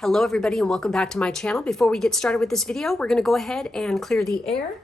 Hello everybody and welcome back to my channel. Before we get started with this video, we're going to go ahead and clear the air.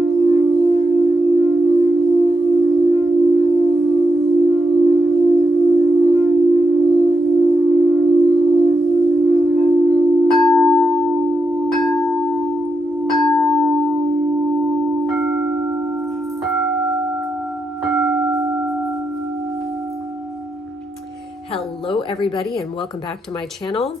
Hello everybody and welcome back to my channel.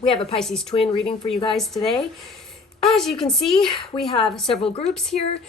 We have a Pisces twin reading for you guys today. As you can see, we have several groups here.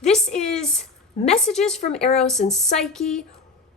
This is messages from Eros and Psyche.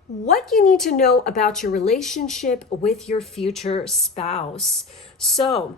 What you need to know about your relationship with your future spouse. So,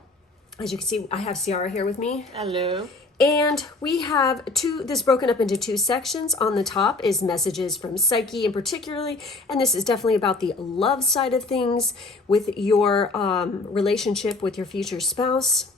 as you can see, I have Ciara here with me. Hello. And we have this broken up into two sections. On the top is messages from Psyche in particularly, and this is definitely about the love side of things with your relationship with your future spouse.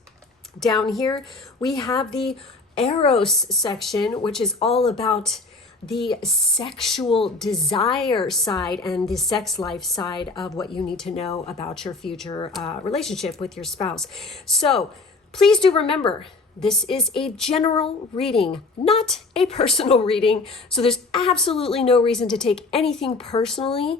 Down here, we have the Eros section, which is all about the sexual desire side and the sex life side of what you need to know about your future relationship with your spouse. So please do remember, this is a general reading, not a personal reading. So there's absolutely no reason to take anything personally.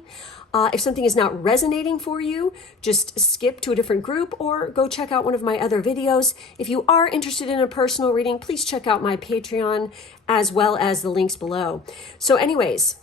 If something is not resonating for you, just skip to a different group or go check out one of my other videos. If you are interested in a personal reading, please check out my Patreon as well as the links below. So anyways,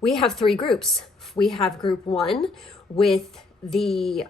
we have three groups. We have group one with the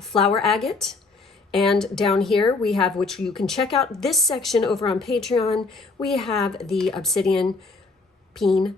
flower agate. And down here we have, which you can check out this section over on Patreon, we have the obsidian peen.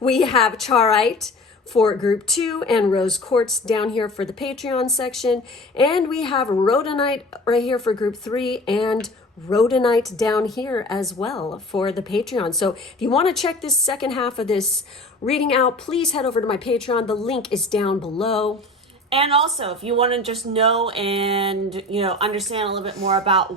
We have chaurite for group two and rose quartz down here for the Patreon section. And we have rhodonite right here for group three and rhodonite down here as well for the Patreon. So if you want to check this second half of this reading out, please head over to my Patreon. The link is down below. And also, if you want to just know and, understand a little bit more about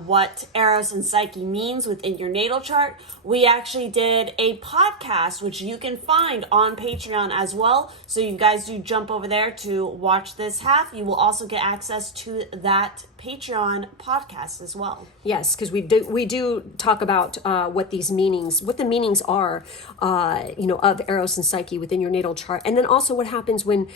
what Eros and Psyche means within your natal chart, we actually did a podcast, which you can find on Patreon as well. So you guys do jump over there to watch this half. You will also get access to that Patreon podcast as well. Yes, because we do talk about what the meanings are, of Eros and Psyche within your natal chart, and then also what happens when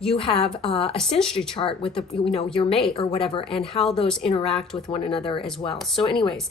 you have a synastry chart with your mate or whatever, and how those interact with one another as well. So, anyways,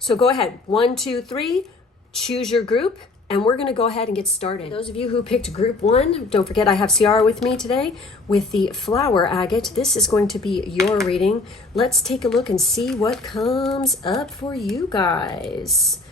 so go ahead, 1, 2, 3, choose your group. And we're going to go ahead and get started. Those of you who picked group one, don't forget I have Ciara with me today with the flower agate. This is going to be your reading. Let's take a look and see what comes up for you guys.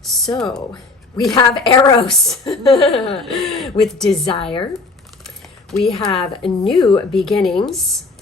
So we have Eros with desire. We have new beginnings.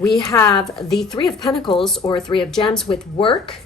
We have the Three of Pentacles or Three of Gems with work.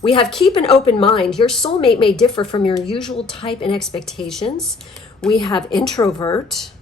We have keep an open mind. Your soulmate may differ from your usual type and expectations. We have introvert.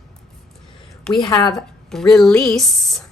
We have release.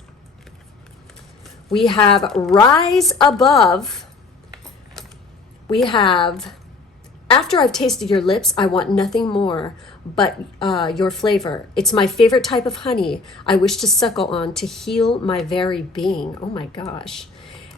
We have rise above. We have after I've tasted your lips, I want nothing more but your flavor. It's my favorite type of honey I wish to suckle on to heal my very being. Oh my gosh.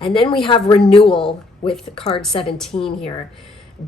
And then we have renewal with card 17 here.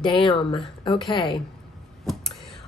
Damn. Okay.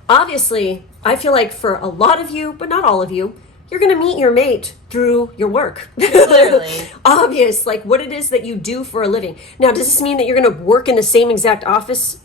Obviously, I feel like for a lot of you, but not all of you, you're going to meet your mate through your work. Clearly. Obvious, like what it is that you do for a living. Now, does this mean that you're going to work in the same exact office,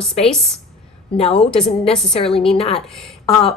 space? No, doesn't necessarily mean that.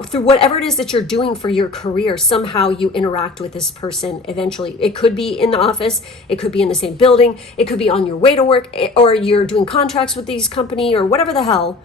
Through whatever it is that you're doing for your career, somehow you interact with this person eventually. It could be in the office, it could be in the same building, it could be on your way to work, or you're doing contracts with these company or whatever the hell.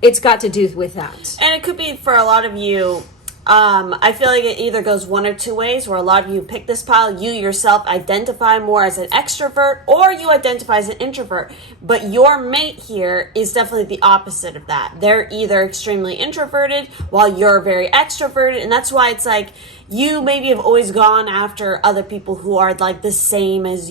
it's got to do with that. And it could be for a lot of you, I feel like it either goes one or two ways, where a lot of you pick this pile, you yourself identify more as an extrovert, or you identify as an introvert. But your mate here is definitely the opposite of that. They're either extremely introverted while you're very extroverted, and that's why it's like you maybe have always gone after other people who are like the same as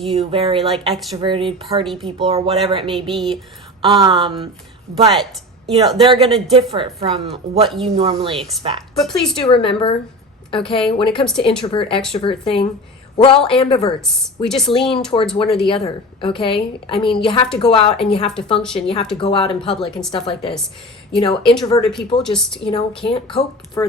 you, very like extroverted party people or whatever it may be. But you know, they're going to differ from what you normally expect. But please do remember, okay, when it comes to introvert, extrovert thing, we're all ambiverts. We just lean towards one or the other, okay? I mean, you have to go out and you have to function. You have to go out in public and stuff like this. You know, introverted people just, you know, can't cope for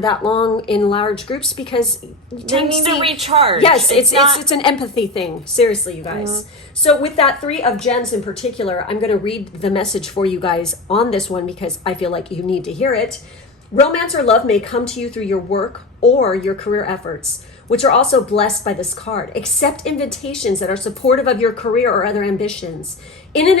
that long in large groups because they need to recharge. Yes, it's an empathy thing. Seriously, you guys. So with that 3 of Gems in particular, I'm going to read the message for you guys on this one because I feel like you need to hear it. Romance or love may come to you through your work or your career efforts, which are also blessed by this card. Accept invitations that are supportive of your career or other ambitions. In an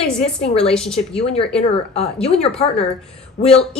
existing relationship, you and your partner will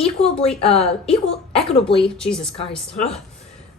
equitably, Jesus Christ,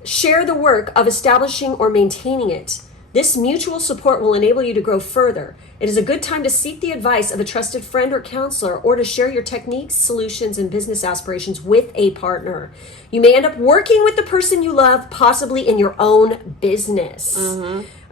share the work of establishing or maintaining it. This mutual support will enable you to grow further. It is a good time to seek the advice of a trusted friend or counselor, or to share your techniques, solutions, and business aspirations with a partner. You may end up working with the person you love, possibly in your own business.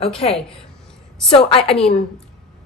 Okay. So, I mean,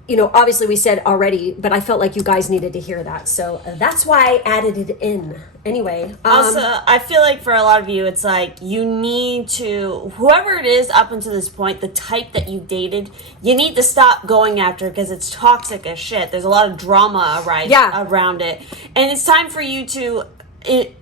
you know, obviously we said already, but I felt like you guys needed to hear that. So that's why I added it in. Anyway. Also, I feel like for a lot of you, it's like you need to, whoever it is up until this point, the type that you dated, you need to stop going after because it's toxic as shit. There's a lot of drama around it. And it's time for you to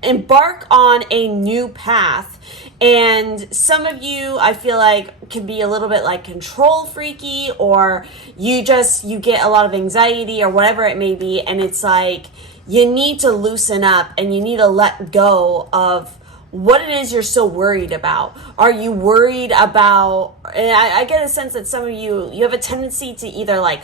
embark on a new path. And some of you, I feel like, can be a little bit like control freaky, or you get a lot of anxiety or whatever it may be. And it's like, you need to loosen up and you need to let go of what it is you're so worried about. Are you worried about, and I get a sense that some of you have a tendency to either like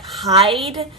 hide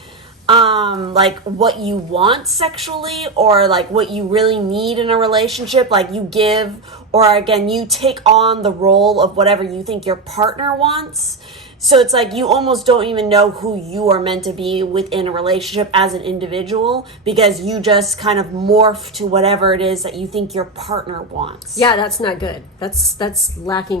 like what you want sexually, or like what you really need in a relationship, like you give, or again, you take on the role of whatever you think your partner wants. So it's like you almost don't even know who you are meant to be within a relationship as an individual, because you just kind of morph to whatever it is that you think your partner wants. Yeah, that's not good. That's lacking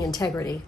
integrity.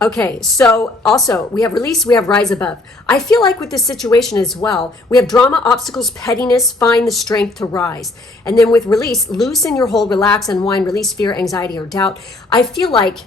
Okay, so also we have release, we have rise above. I feel like with this situation as well, we have drama, obstacles, pettiness, find the strength to rise. And then with release, loosen your hold, relax, unwind, release fear, anxiety, or doubt. I feel like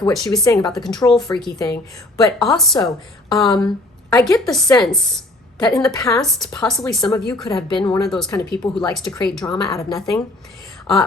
what she was saying about the control freaky thing, but also I get the sense that in the past, possibly some of you could have been one of those kind of people who likes to create drama out of nothing.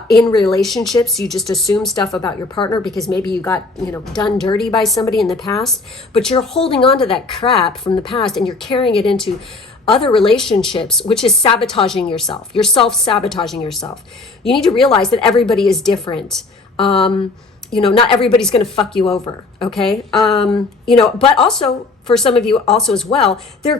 In relationships, you just assume stuff about your partner because maybe you got, done dirty by somebody in the past, but you're holding on to that crap from the past and you're carrying it into other relationships, which is sabotaging yourself. You're self-sabotaging yourself. You need to realize that everybody is different. Not everybody's going to fuck you over. Okay. But also for some of you also as well, there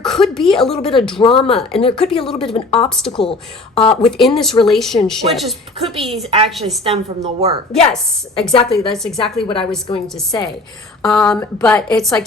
could be a little bit of drama and there could be a little bit of an obstacle within this relationship. Which could be actually stem from the work. Yes, exactly. That's exactly what I was going to say. But it's like,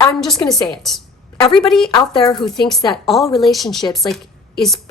I'm just going to say it. Everybody out there who thinks that all relationships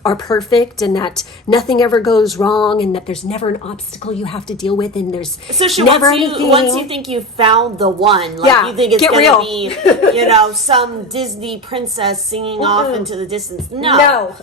are perfect and that nothing ever goes wrong and that there's never an obstacle you have to deal with and there's never anything. Once you think you found the one, you think it's going to be, some Disney princess singing off into the distance. No.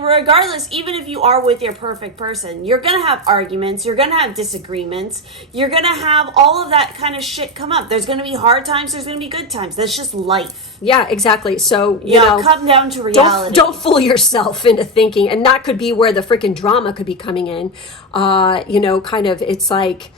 Regardless, even if you are with your perfect person, you're going to have arguments, you're going to have disagreements, you're going to have all of that kind of shit come up. There's going to be hard times, there's going to be good times. That's just life. Yeah, exactly. So, come down to reality. Don't fool yourself into thinking, and that could be where the freaking drama could be coming in. It's like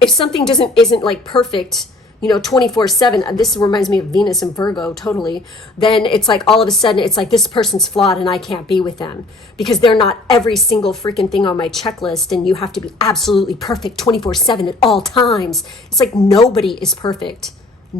if something isn't like perfect, 24/7. This reminds me of Venus and Virgo totally. Then it's like all of a sudden it's like this person's flawed and I can't be with them because they're not every single freaking thing on my checklist, and you have to be absolutely perfect 24/7 at all times. It's like nobody is perfect.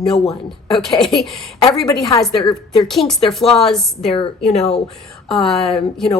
no one, okay? Everybody has their kinks, their flaws, their,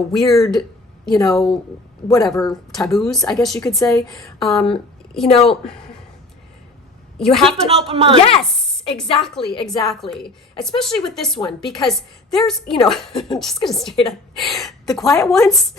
weird, whatever, taboos, I guess you could say. You have Keep an open mind. Yes, exactly. Especially with this one, because there's, I'm just going to straight up, the quiet ones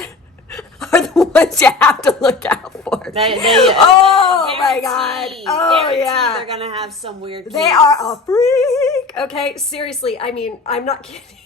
are the ones you have to look out for. Oh my God. Oh yeah. They're going to have some weird kinks. They are a freak. Okay, seriously. I mean, I'm not kidding.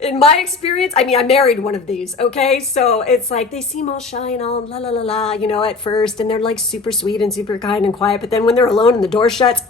In my experience, I married one of these, okay? So it's like they seem all shy and all la la la la, at first, and they're like super sweet and super kind and quiet, but then when they're alone and the door shuts,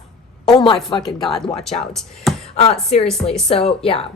oh my fucking God, watch out. Seriously, so yeah.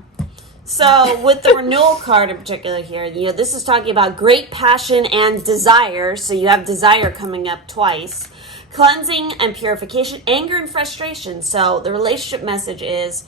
So with the renewal card in particular here, this is talking about great passion and desire, so you have desire coming up twice, cleansing and purification, anger and frustration. So the relationship message is,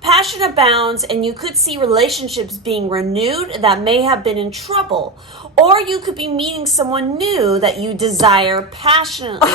passion abounds, and you could see relationships being renewed that may have been in trouble. Or you could be meeting someone new that you desire passionately.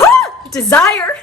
Desire!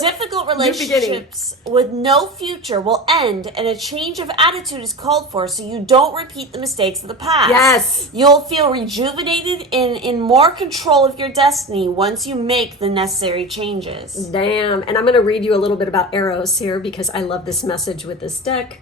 Difficult relationships with no future will end, and a change of attitude is called for so you don't repeat the mistakes of the past. Yes. You'll feel rejuvenated and in more control of your destiny once you make the necessary changes. Damn. And I'm going to read you a little bit about Eros here because I love this message with this deck.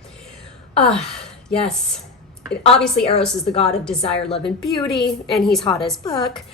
Yes. Obviously, Eros is the god of desire, love, and beauty, and he's hot as fuck.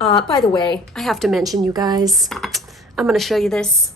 By the way, I have to mention, you guys, I'm going to show you this.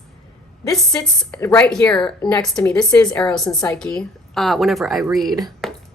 This sits right here next to me. This is Eros and Psyche. Whenever I read,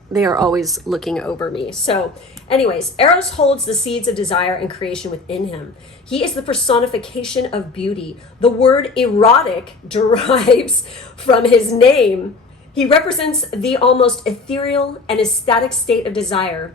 they are always looking over me. So anyways, Eros holds the seeds of desire and creation within him. He is the personification of beauty. The word erotic derives from his name. He represents the almost ethereal and ecstatic state of desire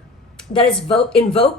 that is evoked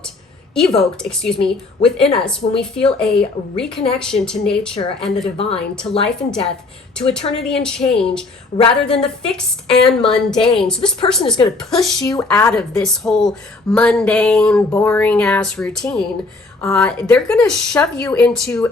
within us when we feel a reconnection to nature and the divine, to life and death, to eternity and change, rather than the fixed and mundane. So this person is going to push you out of this whole mundane, boring ass routine. They're going to shove you into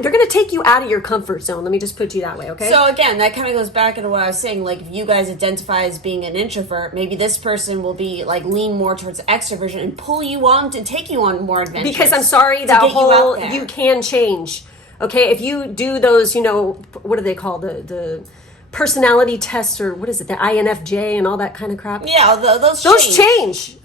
they're going to take you out of your comfort zone. Let me just put it to you that way, okay? So again, that kind of goes back into what I was saying. Like, if you guys identify as being an introvert, maybe this person will be like lean more towards extroversion and pull you on to take you on more adventures. Because I'm sorry, that whole you can change. Okay, if you do those, what do they call the personality tests, or what is it, the INFJ and all that kind of crap? Yeah, those change.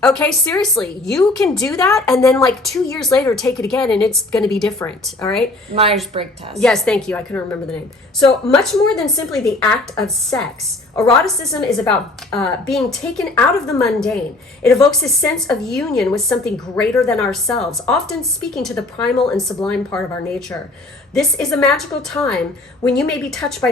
Okay, seriously. You can do that and then like 2 years later take it again and it's going to be different, all right? Myers-Briggs test. Yes, thank you. I couldn't remember the name. So much more than simply the act of sex, eroticism is about being taken out of the mundane. It evokes a sense of union with something greater than ourselves, often speaking to the primal and sublime part of our nature. This is a magical time when you may be touched by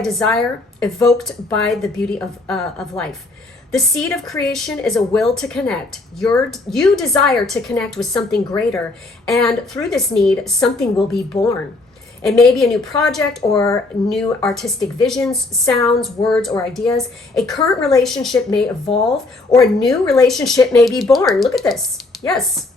desire, evoked by the beauty of life. The seed of creation is a will to connect. You desire to connect with something greater, and through this need, something will be born. It may be a new project or new artistic visions, sounds, words, or ideas. A current relationship may evolve, or a new relationship may be born. Look at this. Yes.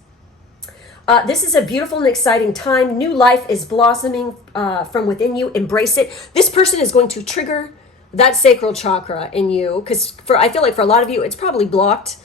This is a beautiful and exciting time. New life is blossoming from within you. Embrace it. This person is going to trigger that sacral chakra in you, because I feel like for a lot of you, it's probably blocked.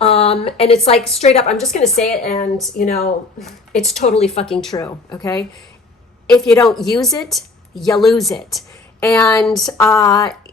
And it's like straight up, I'm just going to say it, and it's totally fucking true. Okay. If you don't use it, you lose it. And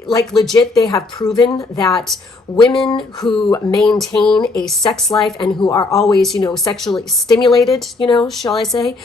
like legit, they have proven that women who maintain a sex life and who are always, sexually stimulated, shall I say,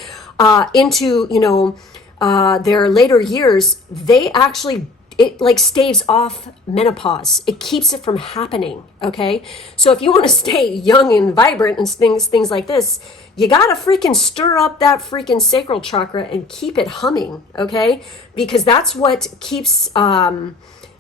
into, their later years, they actually, it like staves off menopause. It keeps it from happening. Okay. So if you want to stay young and vibrant and things like this, you got to freaking stir up that freaking sacral chakra and keep it humming. Okay. Because that's what keeps,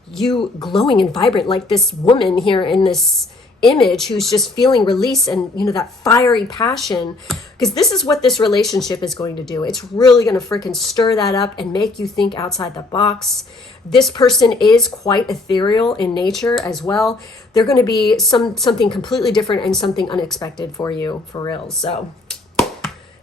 you glowing and vibrant, like this woman here in this image who's just feeling release and that fiery passion, because this is what this relationship is going to do. It's really going to freaking stir that up and make you think outside the box. This person is quite ethereal in nature as well. They're going to be something completely different and something unexpected for you, for real. So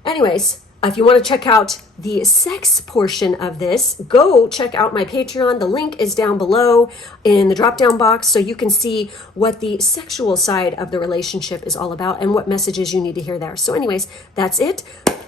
anyways, If you want to check out the sex portion of this, go check out my Patreon. The link is down below in the drop-down box so you can see what the sexual side of the relationship is all about and what messages you need to hear there. So anyways, that's it.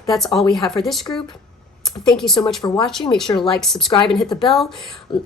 That's all we have for this group. Thank you so much for watching. Make sure to like, subscribe, and hit the bell.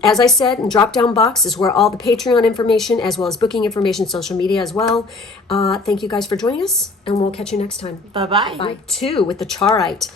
As I said, in drop-down box is where all the Patreon information as well as booking information, social media as well. Thank you guys for joining us, and we'll catch you next time. Bye-bye. Bye. 2 with the Charite.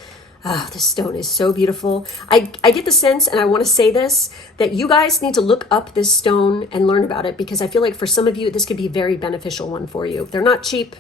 Oh, this stone is so beautiful. I get the sense, and I want to say this, that you guys need to look up this stone and learn about it, because I feel like for some of you, this could be a very beneficial one for you. They're not cheap,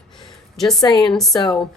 just saying, so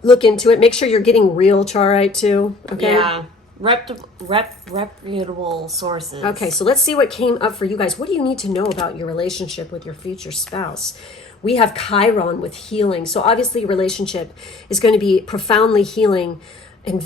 look into it. Make sure you're getting real Charite too, okay? Yeah, reputable sources. Okay, so let's see what came up for you guys. What do you need to know about your relationship with your future spouse? We have Chiron with healing. So obviously relationship is going to be profoundly healing and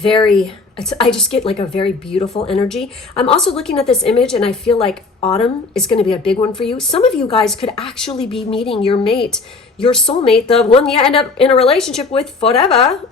I just get like a very beautiful energy. I'm also looking at this image and I feel like autumn is going to be a big one for you. Some of you guys could actually be meeting your mate, your soulmate, the one you end up in a relationship with forever.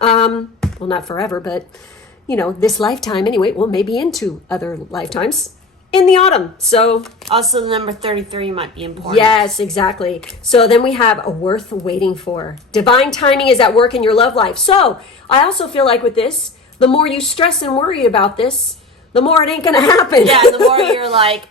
Well, not forever, but you know, this lifetime anyway. Well, maybe into other lifetimes in the autumn. So also the number 33 might be important. Yes, exactly. So then we have a worth waiting for. Divine timing is at work in your love life. So I also feel like with this, the more you stress and worry about this, the more it ain't gonna happen. Yeah, the more you're like,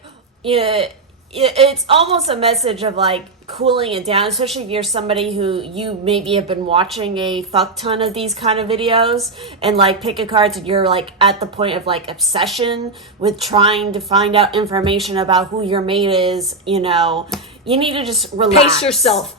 it's almost a message of like cooling it down, especially if you're somebody who you maybe have been watching a fuck ton of these kind of videos and like pick a card and you're like at the point of like obsession with trying to find out information about who your mate is, you know. You need to just relax.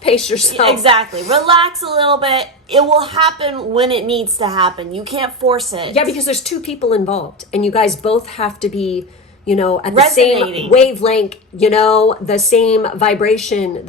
Pace yourself. Exactly. Relax a little bit. It will happen when it needs to happen. You can't force it. Yeah, because there's 2 people involved and you guys both have to be, you know, at the same wavelength, you know, the same vibration,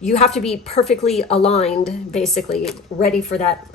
you have to be perfectly aligned, basically, ready for that,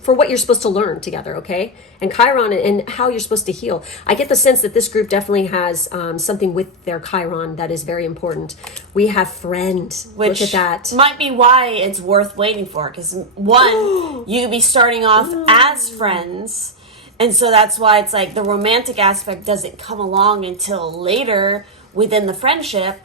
for what you're supposed to learn together, okay? And Chiron and how you're supposed to heal. I get the sense that this group definitely has something with their Chiron that is very important. We have friend. Which look at that. Might be why it's worth waiting for, because one, you could be starting off as friends. And so that's why it's like the romantic aspect doesn't come along until later within the friendship.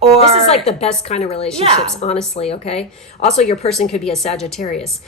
Or this is like the best kind of relationships, honestly, okay? Also, your person could be a Sagittarius.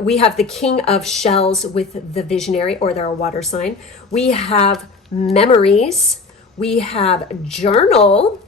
We have the King of Shells with the Visionary, or they're a water sign. We have memories. We have journal.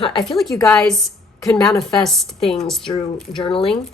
I feel like you guys can manifest things through journaling.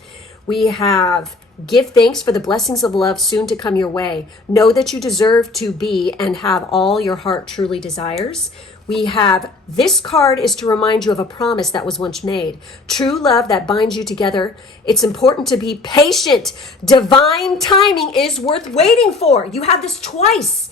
We have give thanks for the blessings of love soon to come your way. Know that you deserve to be and have all your heart truly desires. We have this card is to remind you of a promise that was once made. True love that binds you together. It's important to be patient. Divine timing is worth waiting for. You have this twice.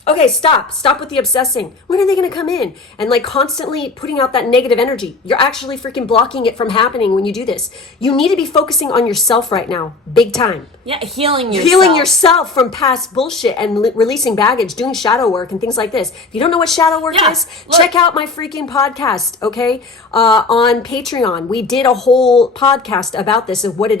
Okay, stop with the obsessing. When are they going to come in? And like constantly putting out that negative energy. You're actually freaking blocking it from happening when you do this. You need to be focusing on yourself right now, big time. Yeah, healing yourself. Healing yourself from past bullshit and releasing baggage, doing shadow work and things like this. If you don't know what shadow work is, check out my freaking podcast, okay? On Patreon. We did a whole podcast about this, of what it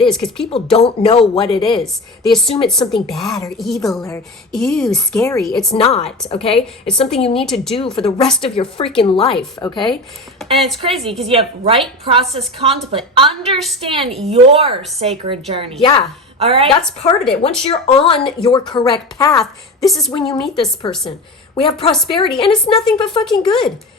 is, because people don't know what it is. They assume it's something bad or evil or, ew, scary. It's not. Okay, it's something you need to do for the rest of your freaking life. Okay, and it's crazy because you have write, process, contemplate, understand your sacred journey. Yeah, all right, that's part of it. Once you're on your correct path, this is when you meet this person. We have prosperity, and it's nothing but fucking good.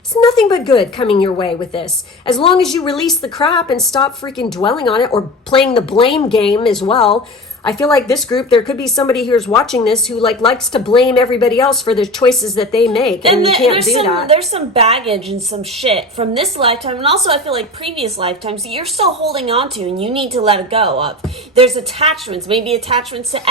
It's nothing but good coming your way with this. As long as you release the crap and stop freaking dwelling on it or playing the blame game as well. I feel like this group, there could be somebody who's watching this who like likes to blame everybody else for the choices that they make, and you can't do that. There's some baggage and some shit from this lifetime, and also I feel like previous lifetimes that you're still holding on to, and you need to let it go of. There's attachments, maybe attachments to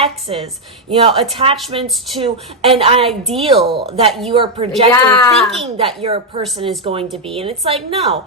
exes, you know, attachments to an ideal that you are projecting, thinking that your person is going to be, and it's like, no.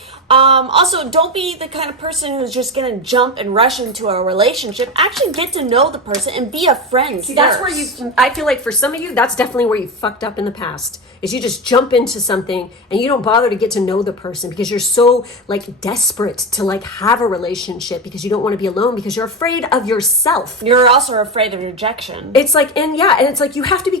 Also, don't be the kind of person who's just going to jump and rush into a relationship. Actually get to know the person and be a friend. See, that's where I feel like for some of you, that's definitely where you fucked up in the past. Is you just jump into something and you don't bother to get to know the person because you're so like desperate to like have a relationship because you don't want to be alone because you're afraid of yourself. You're also afraid of rejection. It's like, and it's like you have to be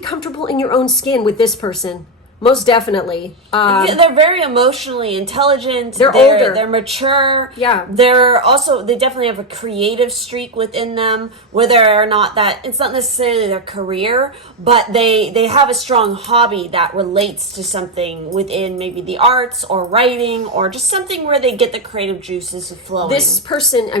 comfortable in your own skin with this person. Most definitely. They're very emotionally intelligent. They're older. They're mature. Yeah. They definitely have a creative streak within them, whether or not it's not necessarily their career, but they have a strong hobby that relates to something within maybe the arts or writing or just something where they get the creative juices flowing. This person, I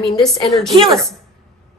mean, this energy Healer.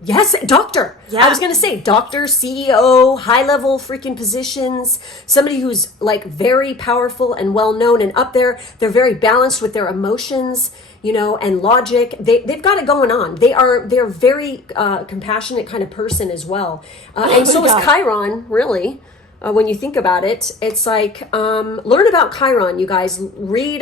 Yes, doctor. Yeah. I was going to say doctor, CEO, high-level freaking positions, somebody who's like very powerful and well-known and up there. They're very balanced with their emotions, and logic. They've got it going on. They're very compassionate kind of person as well. And so is Chiron, really. When you think about it, it's like learn about Chiron, you guys. Read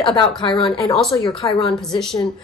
about Chiron and also your Chiron position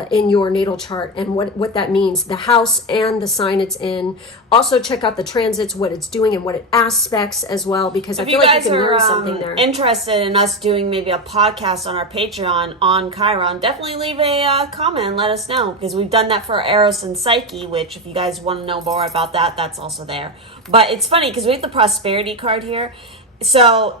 in your natal chart and what that means, the house and the sign it's in. Also check out the transits, what it's doing and what it aspects as well, because I feel like you can learn something there. If you guys are interested in us doing maybe a podcast on our Patreon on Chiron, definitely leave a comment and let us know, because we've done that for Eros and Psyche, which if you guys want to know more about that, that's also there. But it's funny because we have the prosperity card here. So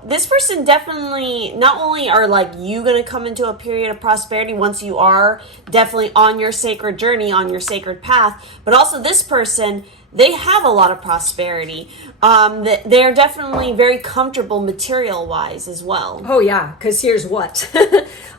this person definitely, not only are like you going to come into a period of prosperity once you are definitely on your sacred journey, on your sacred path, but also this person, they have a lot of prosperity. They're definitely very comfortable material-wise as well. Oh yeah, because here's what.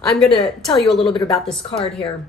I'm going to tell you a little bit about this card here.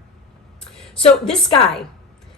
So this guy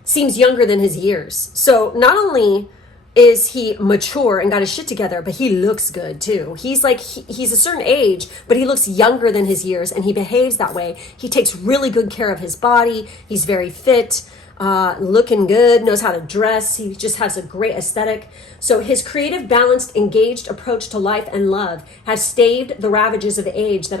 seems younger than his years. So not only is he mature and got his shit together, but he looks good too. He's like, he's a certain age, but he looks younger than his years and he behaves that way. He takes really good care of his body. He's very fit, looking good, knows how to dress. He just has a great aesthetic. So his creative, balanced, engaged approach to life and love has staved the ravages of age that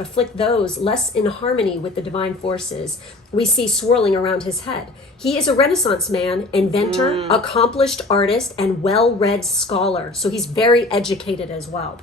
afflict those less in harmony with the divine forces we see swirling around his head. He is a Renaissance man, inventor, accomplished artist, and well-read scholar. So he's very educated as well.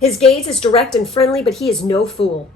His gaze is direct and friendly, but he is no fool.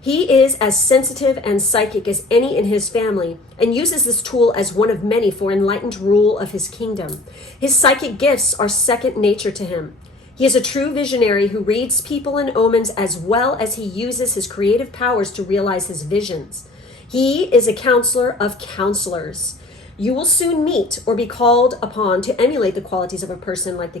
He is as sensitive and psychic as any in his family and uses this tool as one of many for enlightened rule of his kingdom. His psychic gifts are second nature to him. He is a true visionary who reads people and omens as well as he uses his creative powers to realize his visions. He is a counselor of counselors. You will soon meet or be called upon to emulate the qualities of a person like the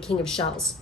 King of Shells.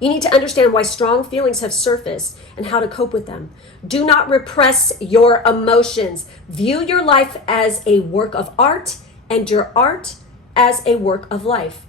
You need to understand why strong feelings have surfaced and how to cope with them. Do not repress your emotions. View your life as a work of art and your art as a work of life.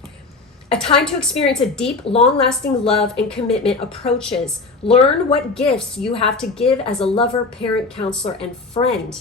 A time to experience a deep, long-lasting love and commitment approaches. Learn what gifts you have to give as a lover, parent, counselor, and friend.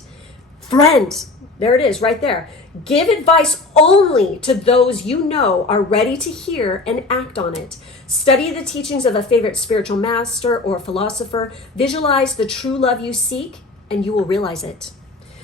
Friend, there it is right there. Give advice only to those you know are ready to hear and act on it. Study the teachings of a favorite spiritual master or philosopher. Visualize the true love you seek, and you will realize it.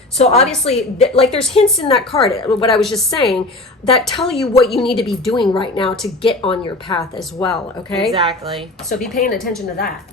So obviously, like there's hints in that card, what I was just saying, that tell you what you need to be doing right now to get on your path as well, okay? Exactly. So be paying attention to that.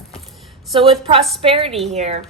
So with prosperity here,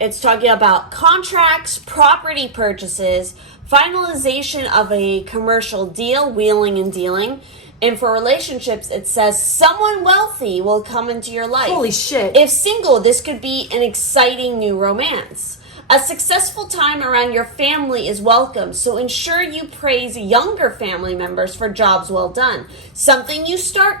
it's talking about contracts, property purchases, finalization of a commercial deal, wheeling and dealing. And for relationships, it says someone wealthy will come into your life. Holy shit. If single, this could be an exciting new romance. A successful time around your family is welcome, so ensure you praise younger family members for jobs well done. Something you start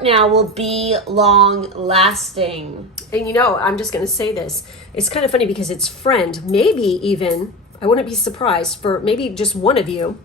now will be long-lasting. And I'm just going to say this. It's kind of funny because it's friend, maybe even, I wouldn't be surprised for maybe just one of you,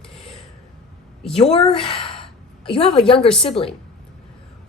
you have a younger sibling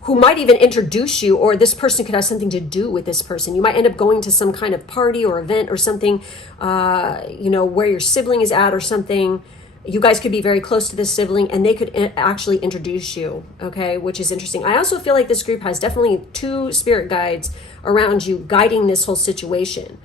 who might even introduce you, or this person could have something to do with this person. You might end up going to some kind of party or event or something, where your sibling is at or something. You guys could be very close to this sibling and they could actually introduce you, okay, which is interesting. I also feel like this group has definitely 2 spirit guides around you guiding this whole situation.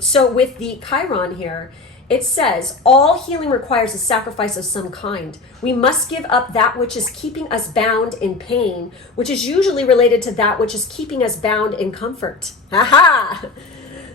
So with the Chiron here, it says, all healing requires a sacrifice of some kind. We must give up that which is keeping us bound in pain, which is usually related to that which is keeping us bound in comfort. Aha!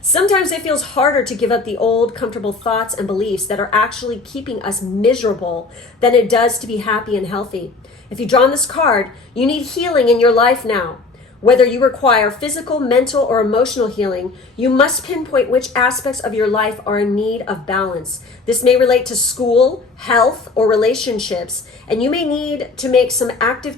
Sometimes it feels harder to give up the old, comfortable thoughts and beliefs that are actually keeping us miserable than it does to be happy and healthy. If you've drawn this card, you need healing in your life now. Whether you require physical, mental, or emotional healing, you must pinpoint which aspects of your life are in need of balance. This may relate to school, health, or relationships, and you may need to make some active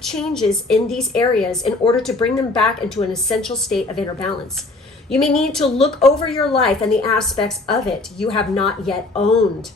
changes in these areas in order to bring them back into an essential state of inner balance. You may need to look over your life and the aspects of it you have not yet owned.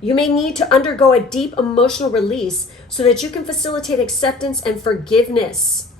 You may need to undergo a deep emotional release so that you can facilitate acceptance and forgiveness.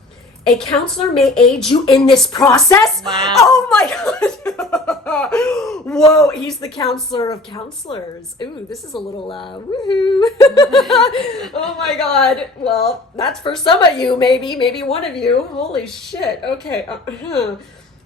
A counselor may aid you in this process. Wow. Oh my God. Whoa, he's the counselor of counselors. Ooh, this is a little woohoo. Oh my God. Well, that's for some of you, maybe one of you. Holy shit. Okay. All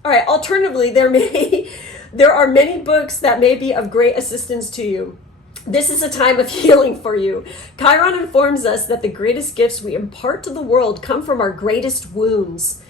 right. Alternatively, there are many books that may be of great assistance to you. This is a time of healing for you. Chiron informs us that the greatest gifts we impart to the world come from our greatest wounds.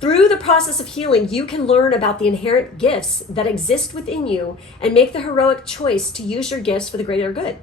Through the process of healing, you can learn about the inherent gifts that exist within you and make the heroic choice to use your gifts for the greater good.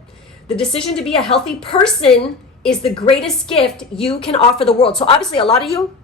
The decision to be a healthy person is the greatest gift you can offer the world. So obviously, a lot of you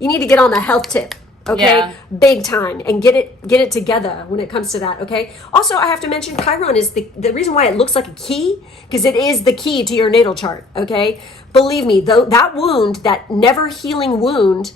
need to get on the health tip. Okay, Yeah. Big time, and get it together when it comes to that. Okay. Also, I have to mention Chiron is the reason why it looks like a key, because it is the key to your natal chart. Okay, believe me, though, that wound, that never healing wound,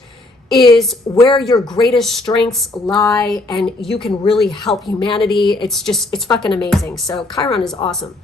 is where your greatest strengths lie, and you can really help humanity. It's fucking amazing. So Chiron is awesome.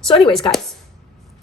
So, anyways, guys,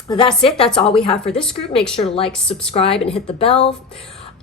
that's it. That's all we have for this group. Make sure to like, subscribe, and hit the bell.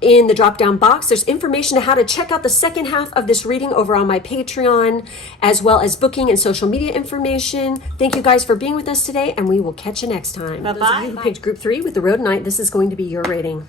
In the drop-down box, there's information on how to check out the second half of this reading over on my Patreon, as well as booking and social media information. Thank you guys for being with us today, and we will catch you next time. Bye-bye. Those of you who picked Group 3 with the Road Knight, this is going to be your rating.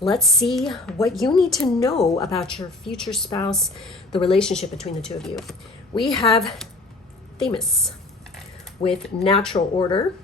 Let's see what you need to know about your future spouse, the relationship between the two of you. We have Themis with natural order.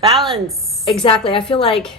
Balance. Exactly. I feel like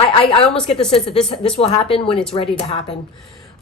I almost get the sense that this will happen when it's ready to happen.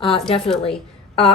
Definitely.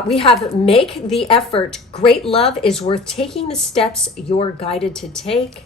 We have make the effort. Great love is worth taking the steps you're guided to take.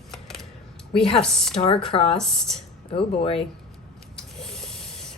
We have star-crossed. Oh boy.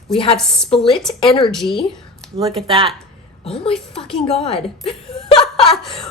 We have split energy. Look at that. Oh my fucking God.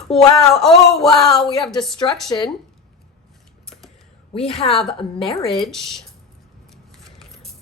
Wow. Oh wow. We have destruction. We have marriage.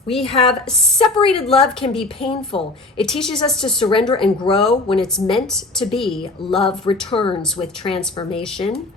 We have separated love can be painful. It teaches us to surrender and grow when it's meant to be. Love returns with transformation.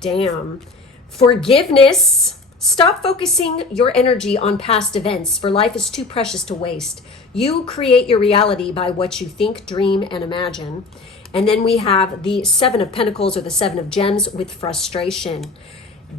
Damn. Forgiveness. Stop focusing your energy on past events, for life is too precious to waste. You create your reality by what you think, dream, and imagine. And then we have the Seven of Pentacles or the Seven of Gems with frustration.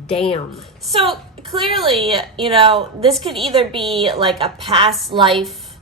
Damn. So clearly, this could either be like a past life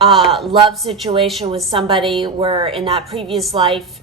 love situation with somebody where in that previous life,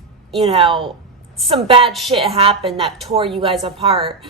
some bad shit happened that tore you guys apart.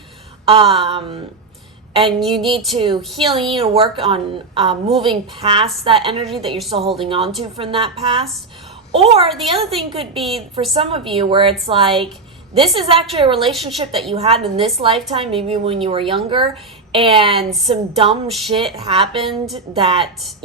And you need to heal, you need to work on moving past that energy that you're still holding on to from that past. Or the other thing could be for some of you where it's like, this is actually a relationship that you had in this lifetime, maybe when you were younger, and some dumb shit happened that,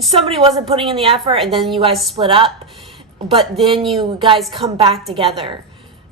somebody wasn't putting in the effort, and then you guys split up, but then you guys come back together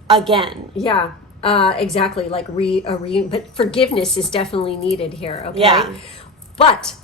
again. Yeah, exactly. Like but forgiveness is definitely needed here. Okay. Yeah. But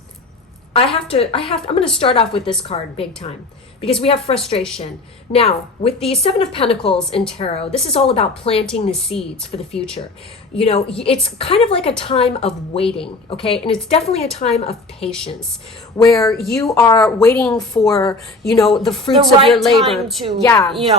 I'm going to start off with this card big time, because we have frustration. Now, with the Seven of Pentacles in Tarot, this is all about planting the seeds for the future. It's kind of like a time of waiting, okay? And it's definitely a time of patience where you are waiting for, the fruits of your labor. To,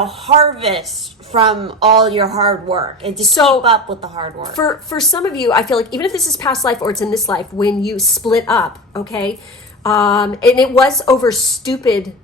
harvest from all your hard work and to keep up with the hard work. For some of you, I feel like even if this is past life or it's in this life, when you split up, okay? And it was over stupid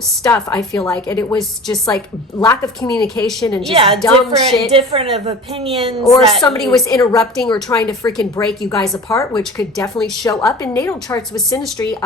stuff, I feel like. And it was just like lack of communication and just dumb shit. Different of opinions. Or somebody was interrupting or trying to freaking break you guys apart, which could definitely show up in natal charts with synastry.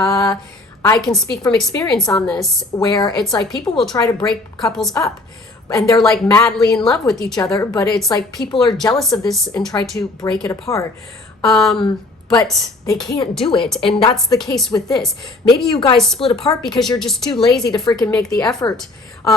I can speak from experience on this, where it's like people will try to break couples up. And they're like madly in love with each other, but it's like people are jealous of this and try to break it apart. But they can't do it. And that's the case with this. Maybe you guys split apart because you're just too lazy to freaking make the effort.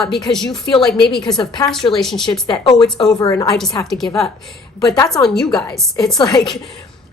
Because you feel like maybe because of past relationships that, it's over and I just have to give up. But that's on you guys. It's like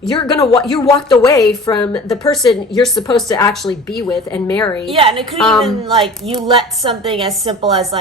you walked away from the person you're supposed to actually be with and marry. Yeah, and it could even you let something as simple as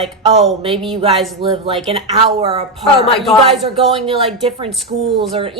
maybe you guys live like an hour apart. Oh my God. You guys are going to like different schools, or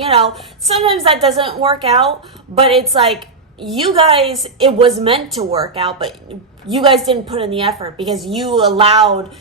sometimes that doesn't work out, but it's like you guys, it was meant to work out, but you guys didn't put in the effort because you allowed.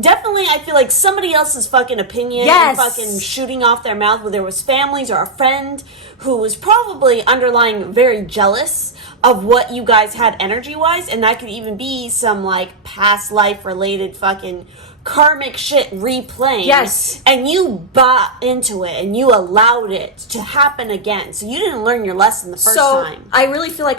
Definitely, I feel like somebody else's fucking opinion and fucking shooting off their mouth, whether it was families or a friend who was probably underlying very jealous of what you guys had energy-wise, and that could even be some like past life related fucking karmic shit replaying. Yes. And you bought into it and you allowed it to happen again. So you didn't learn your lesson the first time. I really feel like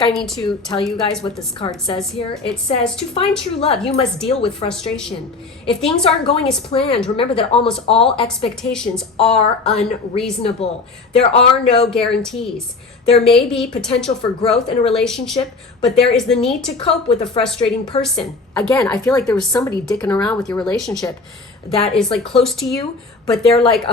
I need to tell you guys what this card says here. It says, to find true love, you must deal with frustration. If things aren't going as planned, remember that almost all expectations are unreasonable. There are no guarantees. There may be potential for growth in a relationship, but there is the need to cope with a frustrating person. Again, I feel like there was somebody dicking around with your relationship that is like close to you, but they're like a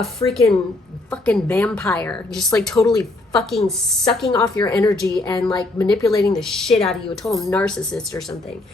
freaking fucking vampire, just like totally fucking sucking off your energy and like manipulating the shit out of you, a total narcissist or something.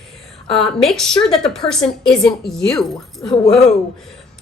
Make sure that the person isn't you. Whoa.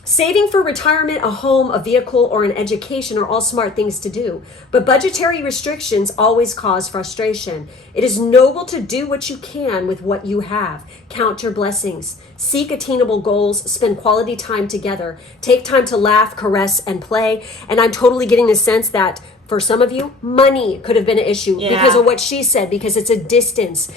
Saving for retirement, a home, a vehicle, or an education are all smart things to do. But budgetary restrictions always cause frustration. It is noble to do what you can with what you have. Count your blessings. Seek attainable goals. Spend quality time together. Take time to laugh, caress, and play. And I'm totally getting the sense that for some of you, money could have been an issue because of what she said, because it's a distance.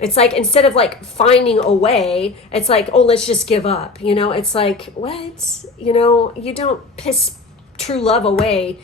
It's like, instead of like finding a way, it's like, let's just give up. It's like, what? You don't piss true love away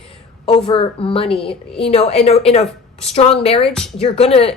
over money. In a strong marriage, you're gonna,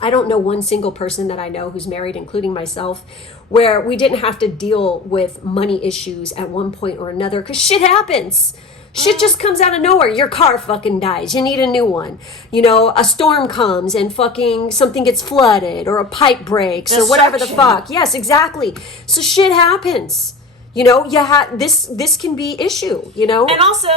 I don't know one single person that I know who's married, including myself, where we didn't have to deal with money issues at one point or another, because shit happens. Shit just comes out of nowhere. Your car fucking dies. You need a new one. A storm comes and fucking something gets flooded, or a pipe breaks, or whatever the fuck. Yes, exactly. So shit happens. This can be issue, And also,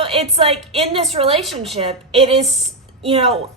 it's like, in this relationship, it is,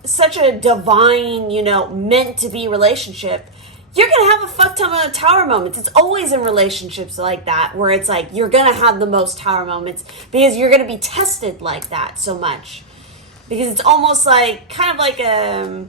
such a divine, meant to be relationship. You're going to have a fuck ton of tower moments. It's always in relationships like that, where it's like, you're going to have the most tower moments because you're going to be tested like that so much. Because it's almost like, kind of like I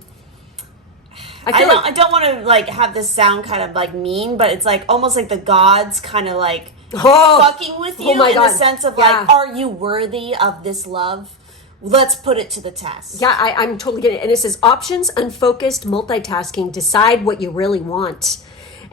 don't want to like have this sound kind of like mean, but it's like almost like the gods kind of like fucking with you in the sense of like, are you worthy of this love? Let's put it to the test. Yeah, I'm totally getting it. And it says options, unfocused, multitasking, decide what you really want.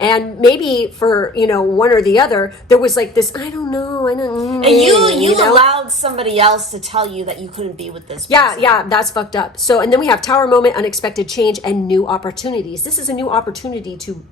And maybe for, one or the other, there was like this, I don't know. And you allowed somebody else to tell you that you couldn't be with this person. Yeah, that's fucked up. So, and then we have tower moment, unexpected change, and new opportunities. This is a new opportunity to,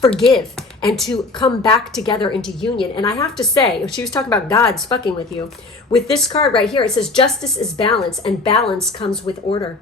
forgive and to come back together into union. And I have to say, she was talking about God's fucking with you. With this card right here, it says justice is balance, and balance comes with order.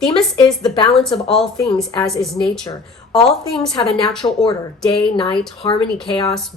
Themis is the balance of all things, as is nature. All things have a natural order: day, night, harmony, chaos,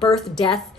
birth, death.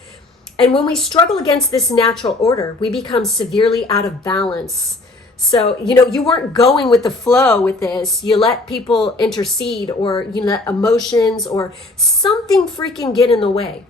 And when we struggle against this natural order, we become severely out of balance. So, you weren't going with the flow with this. You let people intercede, or you let emotions or something freaking get in the way.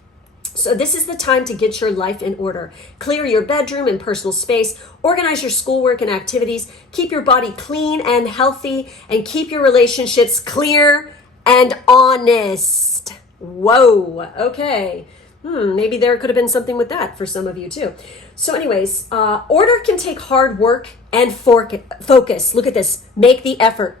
So this is the time to get your life in order. Clear your bedroom and personal space. Organize your schoolwork and activities. Keep your body clean and healthy. And keep your relationships clear and honest. Whoa. Okay. Maybe there could have been something with that for some of you too. So anyways, order can take hard work and focus. Look at this. Make the effort.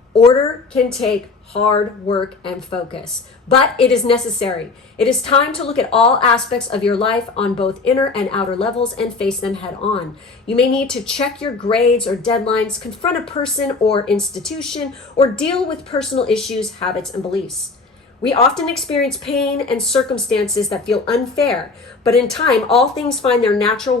Order can take hard work and focus. But it is necessary. It is time to look at all aspects of your life on both inner and outer levels and face them head on. You may need to check your grades or deadlines, confront a person or institution, or deal with personal issues, habits, and beliefs. We often experience pain and circumstances that feel unfair, but in time, all things find their natural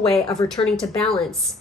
way of returning to balance.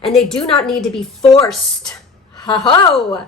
And they do not need to be forced. Ho-ho!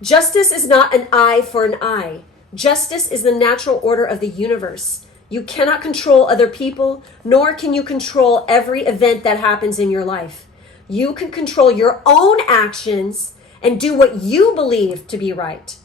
Justice is not an eye for an eye. Justice is the natural order of the universe. You cannot control other people, nor can you control every event that happens in your life. You can control your own actions and do what you believe to be right.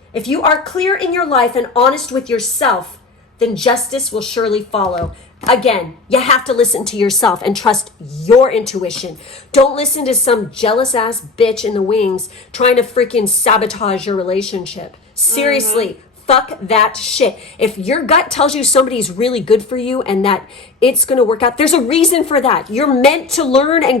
If you are clear in your life and honest with yourself, then justice will surely follow. Again, you have to listen to yourself and trust your intuition. Don't listen to some jealous ass bitch in the wings trying to freaking sabotage your relationship. Seriously, fuck that shit. If your gut tells you somebody's really good for you and that it's going to work out, there's a reason for that. You're meant to learn and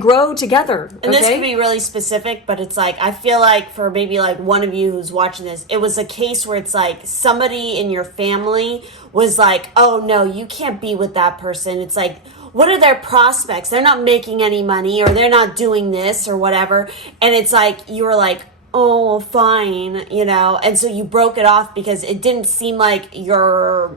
grow together. And this could be really specific, but it's like, I feel like for maybe like one of you who's watching this, it was a case where it's like somebody in your family was like, oh no, you can't be with that person. It's like, what are their prospects? They're not making any money, or they're not doing this or whatever. And it's like, you were like, oh, fine, you know, and so you broke it off because it didn't seem like your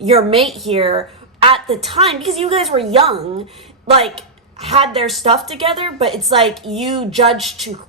mate here at the time, because you guys were young, like, had their stuff together, but it's like you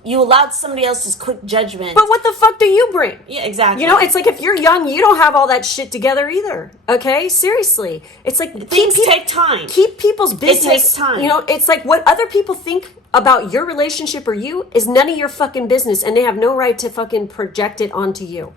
allowed somebody else's quick judgment. But what the fuck do you bring? Yeah, exactly. You know, it's like if you're young, you don't have all that shit together either. Okay? Seriously. It's like things take time. Keep people's business. It takes time. You know, it's like what other people think about your relationship or you is none of your fucking business, and they have no right to fucking project it onto you.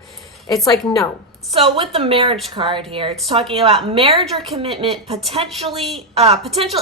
It's like, no. So with the marriage card here, it's talking about marriage or commitment potential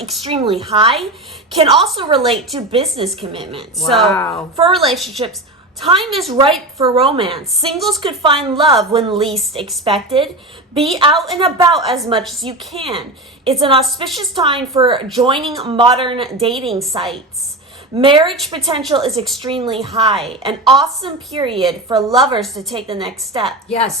extremely high, can also relate to business commitment. Wow. So for relationships, time is ripe for romance. Singles could find love when least expected. Be out and about as much as you can. It's an auspicious time for joining modern dating sites. Marriage potential is extremely high. An awesome period for lovers to take the next step. Yes.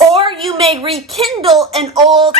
Or you may rekindle an old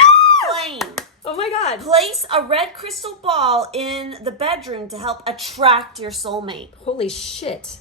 flame. Oh my God. Place a red crystal ball in the bedroom to help attract your soulmate. Holy shit.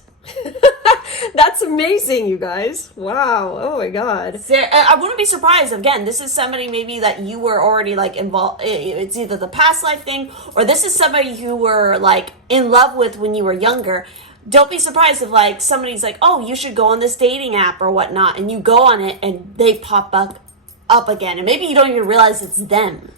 That's amazing, you guys. Wow. Oh my God. I wouldn't be surprised. Again, this is somebody maybe that you were already like involved. It's either the past life thing, or this is somebody you were like in love with when you were younger. Don't be surprised if like somebody's like, oh, you should go on this dating app or whatnot, and you go on it and they pop up again, and maybe you don't even realize it's them.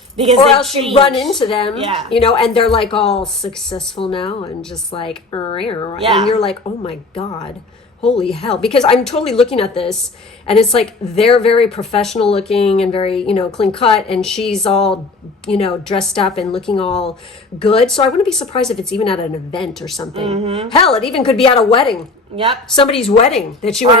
Because or else you run into them, yeah, you know, and they're like all successful now and just like, yeah. And you're like, oh my God, holy hell. Because I'm totally looking at this and it's like, they're very professional looking and very, you know, clean cut, and she's all, you know, dressed up and looking all good. So I wouldn't be surprised if it's even at an event or something. Mm-hmm. Hell, it even could be at a wedding. Yep. Somebody's wedding that you or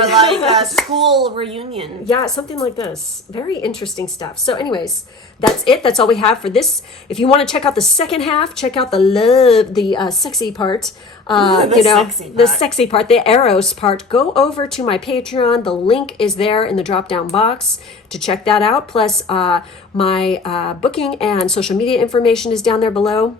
like a school reunion. Yeah, something like this. Very interesting stuff. So anyways, that's it. That's all we have for this. If you want to check out the second half, check out the sexy part. The sexy part, the Eros part. Go over to my Patreon. The link is there in the drop down box to check that out. Plus my booking and social media information is down there below.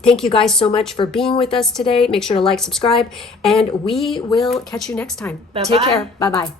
Thank you guys so much for being with us today. Make sure to like, subscribe, and we will catch you next time. Bye-bye. Take care. Bye-bye.